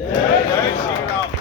जय श्री राम।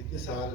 इतने साल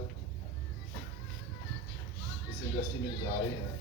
इस इंडस्ट्री में गुजारे हैं,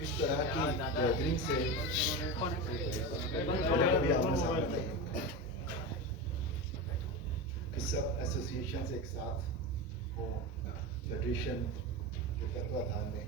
इस तरह की गैदरिंग से कभी आमने सामने नहीं हुआ कि सब एसोसिएशन एक साथ हो फेडरेशन के तत्वाधान में।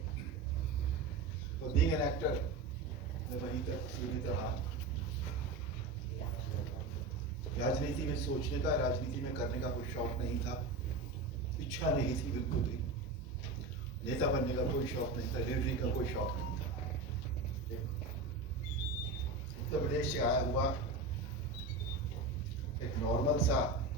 और बीइंग एन एक्टर मैं वहीं तक सीमित रहा। राजनीति में सोचने का, राजनीति में करने का कोई शौक नहीं था, इच्छा नहीं थी बिल्कुल भी। नेता बनने का कोई शौक नहीं था, लीडरिंग का कोई शौक नहीं था। उत्तर प्रदेश से आया हुआ एक नॉर्मल सा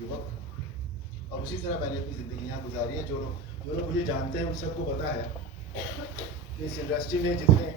युवक, और उसी तरह मैंने अपनी जिंदगी यहाँ गुजारी है। जो लोग मुझे जानते हैं उन सबको पता है कि इस इंडस्ट्री में जितने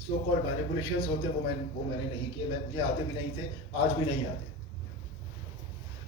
सो कॉल्ड मैनिपुलेशंस होते हैं वो मैंने नहीं किए। मुझे आते भी नहीं थे, आज भी नहीं आते।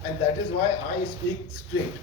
And that is why I speak straight,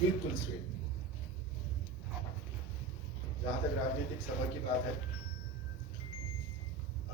बिल्कुल स्ट्रेट। जहां तक राजनीतिक सभा की बात है,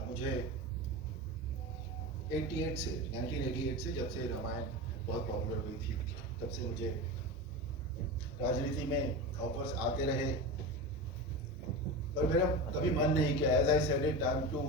मुझे 1988 से जब से रामायण बहुत पॉपुलर हुई थी, तब से मुझे राजनीति में ऑफर्स आते रहे, पर मेरा कभी मन नहीं किया। As I said it, I am too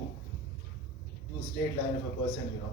straight line of a person, you know.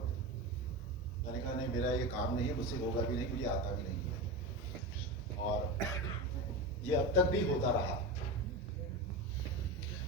मैंने कहा नहीं, मेरा ये काम नहीं है, मुझसे होगा भी नहीं, मुझे आता भी नहीं है, और ये अब तक भी होता रहा।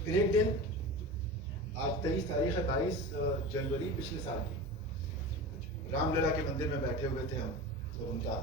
फिर एक दिन, आज 23 तारीख है, 22 जनवरी पिछले साल की, रामलला के मंदिर में बैठे हुए थे हम, तो उनका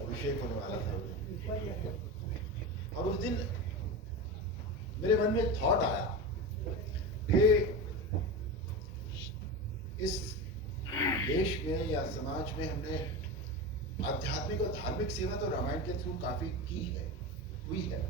अभिषेक होने वाला था। और उस दिन मेरे मन में एक थॉट आया कि इस देश में या समाज में हमने आध्यात्मिक और धार्मिक सेवा तो रामायण के थ्रू काफी की है, हुई है,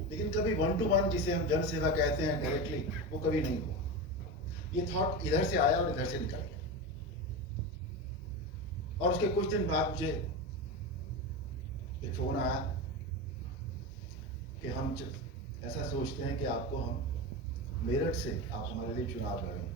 लेकिन कभी 1 to 1 जिसे हम जन सेवा कहते हैं डायरेक्टली, वो कभी नहीं हुआ। ये थॉट इधर से आया और इधर से निकल गया, और उसके कुछ दिन बाद मुझे एक फोन आया कि हम ऐसा सोचते हैं कि आपको हम मेरठ से आप हमारे लिए चुनाव लड़ें,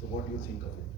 तो what do you think of it.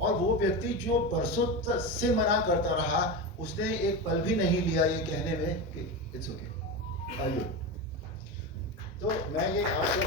और वो व्यक्ति जो बरसों से मना करता रहा, उसने एक पल भी नहीं लिया ये कहने में कि इट्स ओके, आइए। तो मैं ये आपको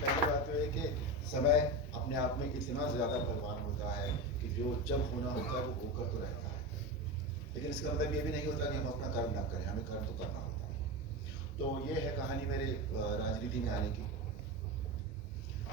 पहली बात तो है कि समय अपने आप में इतना ज्यादा बलवान होता है कि जो जब होना होता है वो होकर तो रहता है, लेकिन इसका मतलब ये भी नहीं होता कि हम अपना कर्म ना करें, हमें कर्म तो करना होता है। तो ये है कहानी मेरे राजनीति में आने की।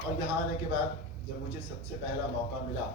और यहाँ आने के बाद जब मुझे सबसे पहला मौका मिला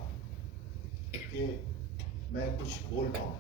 कि मैं कुछ बोल पाऊँ,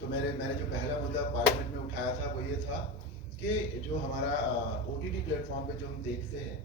तो मैंने जो पहला मुद्दा पार्लियामेंट में उठाया था वो ये था कि जो हमारा OTT प्लेटफॉर्म पे जो हम देखते हैं,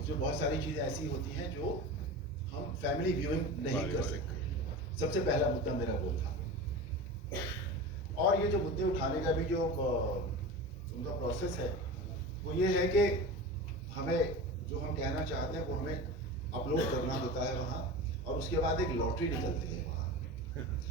उसमें बहुत सारी चीज़ें ऐसी होती हैं जो हम फैमिली व्यूइंग नहीं कर सकते। सबसे पहला मुद्दा मेरा वो था। और ये जो मुद्दे उठाने का भी जो उनका प्रोसेस है, वो ये है कि हमें जो हम कहना चाहते हैं वो हमें अपलोड करना होता है वहाँ, और उसके बाद एक लॉटरी निकलती है वहाँ।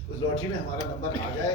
उस लॉटरी में हमारा नंबर आ जाए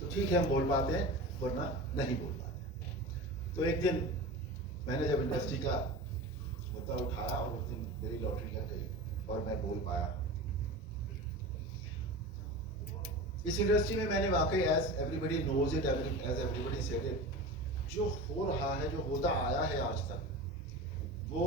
तो ठीक है, हम बोल पाते हैं, वरना नहीं बोल पाते। तो एक दिन मैंने जब इंडस्ट्री का मुद्दा उठाया और उस दिन मेरी लॉटरी लग गई और मैं बोल पाया। इस इंडस्ट्री में मैंने वाकई, as everybody knows it, as everybody said it, जो हो रहा है, जो होता आया है आज तक, वो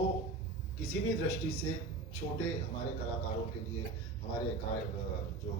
किसी भी दृष्टि से छोटे हमारे कलाकारों के लिए, हमारे जो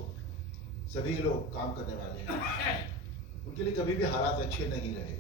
सभी लोग काम करने वाले हैं, उनके लिए कभी भी हालात अच्छे नहीं रहे।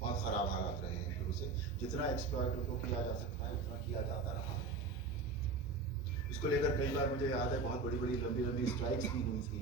बहुत खराब हालात रहे हैं शुरू से। जितना एक्सप्लॉइट उनको किया जा सकता है उतना किया जाता रहा है। इसको लेकर कई बार मुझे याद है बहुत बड़ी बड़ी लंबी लंबी स्ट्राइक्स भी हुई थी।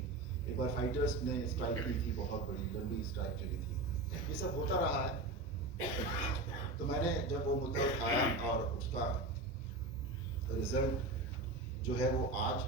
एक बार फाइटर्स ने स्ट्राइक की थी, बहुत बड़ी लंबी स्ट्राइक चली थी। ये सब होता रहा है। तो मैंने जब वो मुद्दा उठाया और उसका रिजल्ट जो है वो आज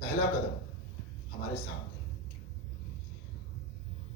पहला कदम हमारे सामने,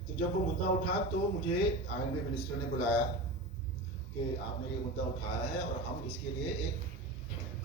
तो जब वो मुद्दा उठा तो मुझे आईएनबी मिनिस्टर ने बुलाया कि आपने ये मुद्दा उठाया है और हम इसके लिए एक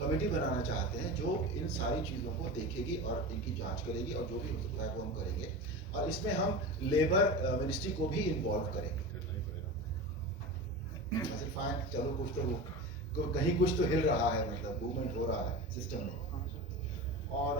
कमेटी बनाना चाहते हैं जो इन सारी चीज़ों को देखेगी और इनकी जांच करेगी और जो भी हो सकता है वो हम करेंगे। और इसमें हम लेबर मिनिस्ट्री को भी इन्वॉल्व करेंगे। फाइन, चलो कहीं कुछ तो हिल रहा है, मतलब मूवमेंट हो रहा है सिस्टम में। और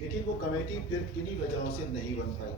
लेकिन वो कमेटी फिर किन्हीं वजहों से नहीं बन पाई।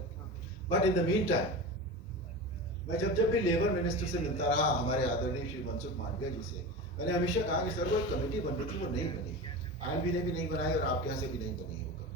But in the mean time मैं जब भी लेबर मिनिस्टर से मिलता रहा, हमारे आदरणीय श्री मनसुख मांडविया जी से, मैंने हमेशा कहा कि सर वो एक कमेटी बन रही थी, वो नहीं बनी, आईएनबी ने भी नहीं बनाई और आपके यहाँ से भी नहीं बनी होगा।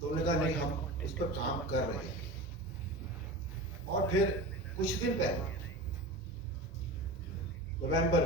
तो उन्होंने कहा नहीं, हम इस पर काम कर रहे हैं। और फिर कुछ दिन पहले नवंबर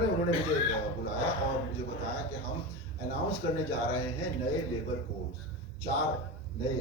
में उन्होंने मुझे बुलाया और मुझे बताया कि हम अनाउंस करने जा रहे हैं नए लेबर कोड्स, 4 नए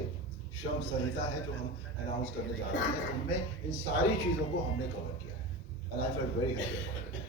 श्रम संहिता है जो हम अनाउंस करने जा रहे हैं। उनमें इन सारी चीज़ों को हमने कवर किया है। And I felt very happy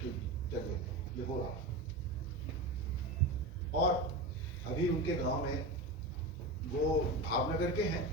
कि चलिए ये हो रहा। और अभी उनके गांव में, वो भावनगर के हैं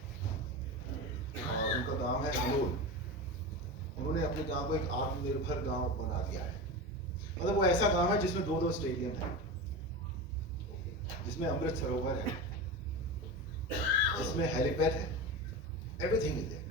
और उनका गांव है हनोल। उन्होंने अपने गांव को एक आत्मनिर्भर गांव बना दिया है। मतलब वो ऐसा गांव है जिसमें 2-2 स्टेडियम है, जिसमें अमृत सरोवर है, जिसमें हेलीपैड है, एवरीथिंग इज देयर।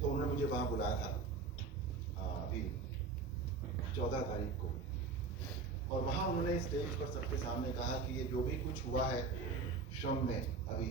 तो उन्होंने मुझे वहां बुलाया था अभी 14 तारीख को, और वहां उन्होंने स्टेज पर सबके सामने कहा कि ये जो भी कुछ हुआ है श्रम में अभी,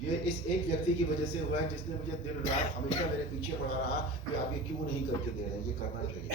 ये इस एक व्यक्ति की वजह से हुआ है जिसने मुझे दिन रात हमेशा मेरे पीछे पड़ा रहा कि आप ये क्यों नहीं करके दे रहे हैं, ये करना चाहिए।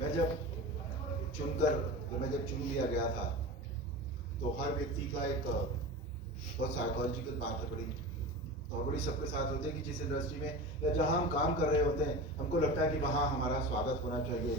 मैं जब चुन लिया गया था तो हर व्यक्ति का एक बहुत साइकोलॉजिकल बात है, बड़ी सबके साथ होती है कि जिस इंडस्ट्री में या जहां हम काम कर रहे होते हैं, हमको लगता है कि वहां हमारा स्वागत होना चाहिए,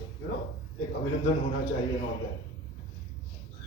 एक अभिनंदन होना चाहिए और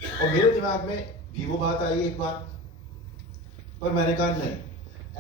और मेरे दिमाग में भी वो बात आई एक बार, पर मैंने कहा नहीं,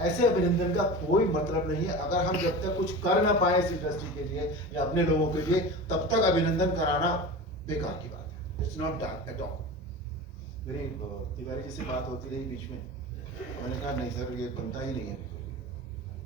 ऐसे अभिनंदन का कोई मतलब नहीं है। अगर हम जब तक कुछ कर ना पाए इस इंडस्ट्री के लिए या अपने लोगों के लिए, तब तक अभिनंदन कराना बेकार की बात है। It's not done at all. मेरी तिवारी जी से बात होती रही बीच में, मैंने कहा नहीं सर, ये बनता ही नहीं है।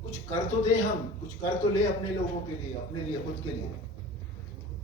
कुछ कर तो दे, हम कुछ कर तो ले अपने लोगों के लिए, अपने लिए, खुद के लिए।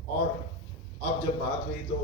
और अब जब बात हुई तो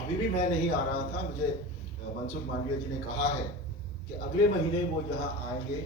अभी भी मैं नहीं आ रहा था, मुझे मनसुख मांडविया जी ने कहा है कि अगले महीने वो यहाँ आएंगे,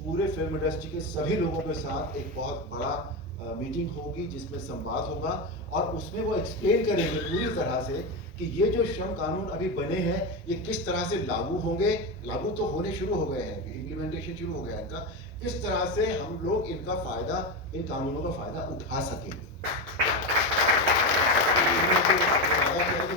पूरे फिल्म इंडस्ट्री के सभी लोगों के साथ एक बहुत बड़ा मीटिंग होगी जिसमें संवाद होगा, और उसमें वो एक्सप्लेन करेंगे पूरी तरह से कि ये जो श्रम कानून अभी बने हैं ये किस तरह से लागू होंगे। लागू तो होने शुरू हो गए हैं, इम्प्लीमेंटेशन शुरू हो गया इनका, किस तरह से हम लोग इनका फायदा, इन कानूनों का फायदा उठा सकेंगे।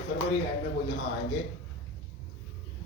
फरवरी एंड में वो यहाँ आएंगे,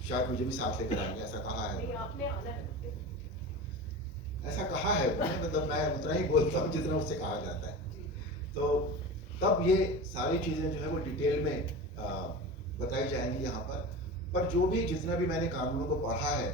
शायद मुझे भी साथ लेकर आएंगे, ऐसा कहा है। ऐसा कहा है, मतलब मैं उतना ही बोलता हूँ जितना उससे कहा जाता है। तो तब ये सारी चीजें जो है वो डिटेल में बताई जाएंगी यहाँ पर जो भी जितना भी मैंने कानूनों को पढ़ा है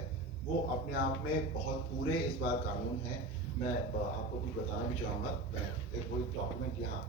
वो अपने आप में बहुत पूरे इस बार कानून है। मैं आपको कुछ बताना भी चाहूँगा। मैं एक कोई डॉक्यूमेंट यहाँ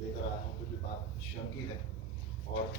लेकर आया हूँ क्योंकि बात श्रम की है, और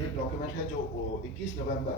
ये डॉक्यूमेंट है जो 21 नवंबर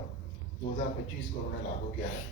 2025 को उन्होंने लागू किया है।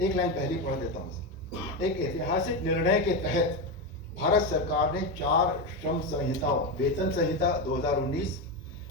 एक लाइन पहली पढ़ देता हूँ। एक ऐतिहासिक निर्णय के तहत भारत सरकार ने 4 श्रम संहिताओं, वेतन संहिता 2019,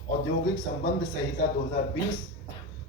औद्योगिक संबंध संहिता 2020,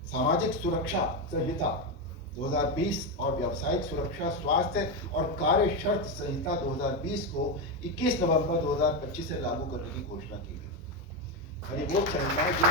सामाजिक सुरक्षा संहिता 2020 और व्यावसायिक सुरक्षा, स्वास्थ्य और कार्य शर्त संहिता 2020 को 21 नवंबर 2025 से लागू करने की घोषणा की गई। वो संहिताएं जो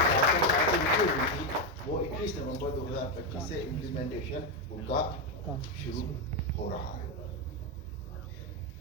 वो 21 नवंबर 2025 से इम्प्लीमेंटेशन उनका शुरू हो रहा है।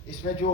इसमें जो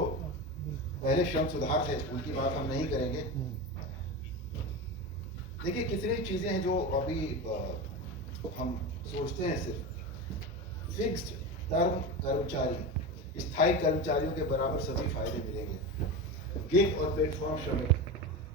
पहले श्रम सुधार थे उनकी बात हम नहीं करेंगे। देखिए कितनी चीजें हैं जो अभी हम सोचते हैं, सिर्फ फिक्स्ड टर्म कर्मचारी, स्थायी कर्मचारियों के बराबर सभी फायदे मिलेंगे। गिग और प्लेटफॉर्म श्रमिक,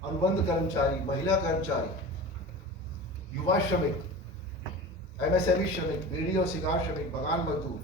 अनुबंध कर्मचारी, महिला कर्मचारी, युवा श्रमिक, एमएसएमई श्रमिक, बीड़ी और सिगार श्रमिक, बगान मजदूर,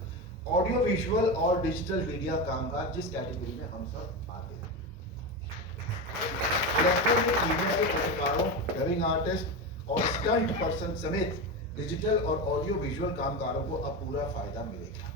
ऑडियो विजुअल और डिजिटल मीडिया कामगार, जिस कैटेगरी में हम सब आते हैं। इलेक्ट्रॉनिक मीडिया के पत्रकारों, डबिंग आर्टिस्ट, और स्टंट पर्सन समेत डिजिटल और ऑडियो विजुअल कामगारों को अब पूरा फायदा मिलेगा।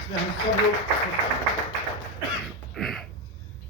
इसमें हम सब लोग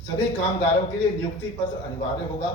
सभी कामगारों के लिए नियुक्ति पत्र अनिवार्य होगा,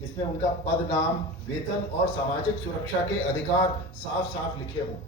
जिसमें उनका पद नाम, वेतन और सामाजिक सुरक्षा के अधिकार साफ साफ लिखे हों।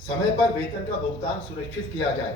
समय पर वेतन का भुगतान सुनिश्चित किया जाए।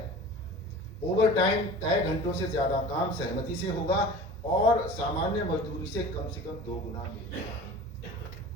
ओवर टाइम तय घंटों से ज्यादा काम सहमति से होगा और सामान्य मजदूरी से कम 2 गुना मिलेगा।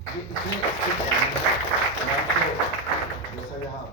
ये इतने जैसा यहाँ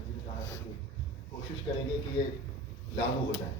जी ने कहा था कि कोशिश करेंगे कि ये लागू हो जाए।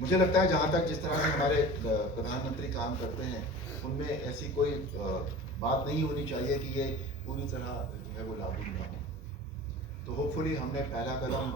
मुझे लगता है जहाँ तक जिस तरह से हमारे प्रधानमंत्री काम करते हैं, उनमें ऐसी कोई बात नहीं होनी चाहिए कि ये पूरी तरह जो है वो लागू न हो। तो होपफुली हमने पहला कदम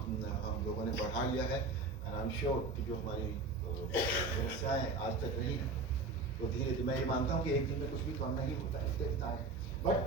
हम लोगों ने बढ़ा लिया है। एंड आई एम श्योर कि जो हमारी समस्याएं आज तक रही हैं, तो धीरे धीरे मैं ये मानता हूँ कि एक दिन में कुछ भी कम नहीं होता है, देखता है, बट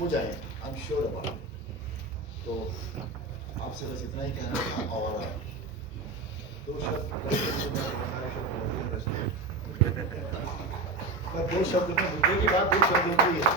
हो जाए, I am sure about it. तो आपसे बस इतना ही कहना था। और दो शब्द में मुद्दे की बात 2 शब्दों की है।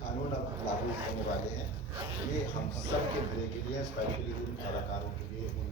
कानून अब लागू होने वाले हैं, ये हम सब के भले के लिए, स्पेशली उन कलाकारों के लिए, उन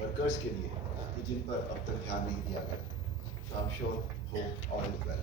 वर्कर्स के लिए कि जिन पर अब तक ध्यान नहीं दिया गया। So I'm sure hope all is well.